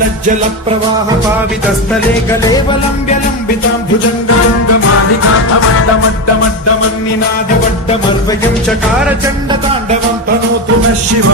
लज्जल प्रवाह पावितस्थले कलेवलम्ब्य लम्बितां भुजङ्गमड्डमड्डमड्डमन्निनादवड्डमर्वयं चकार चण्डताण्डवं तनोतु नः शिव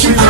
शिव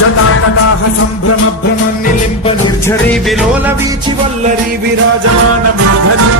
जटाकटाह सम्भ्रम भ्रमन्निलिम्ब निर्झरी विलोल वीचि वल्लरी विराजमान मेधरी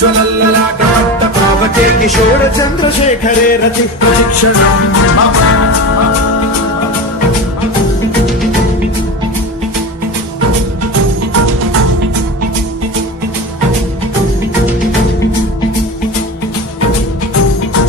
ज्वलल्ललाटमट्ट पावके किशोर चन्द्रशेखरे रति प्रशिक्षणम्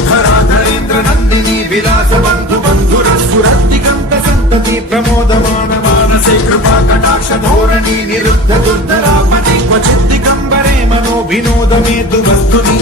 धराधरेन्द्र नन्दिनी विलास बन्धु बन्धुरस्फुरद्दिगन्त सन्तति प्रमोदमान मानसे कृपा कटाक्ष धोरणी निरुद्ध दुर्धरापति क्वचित् दिगम्बरे मनो विनोदमेतु वस्तुनि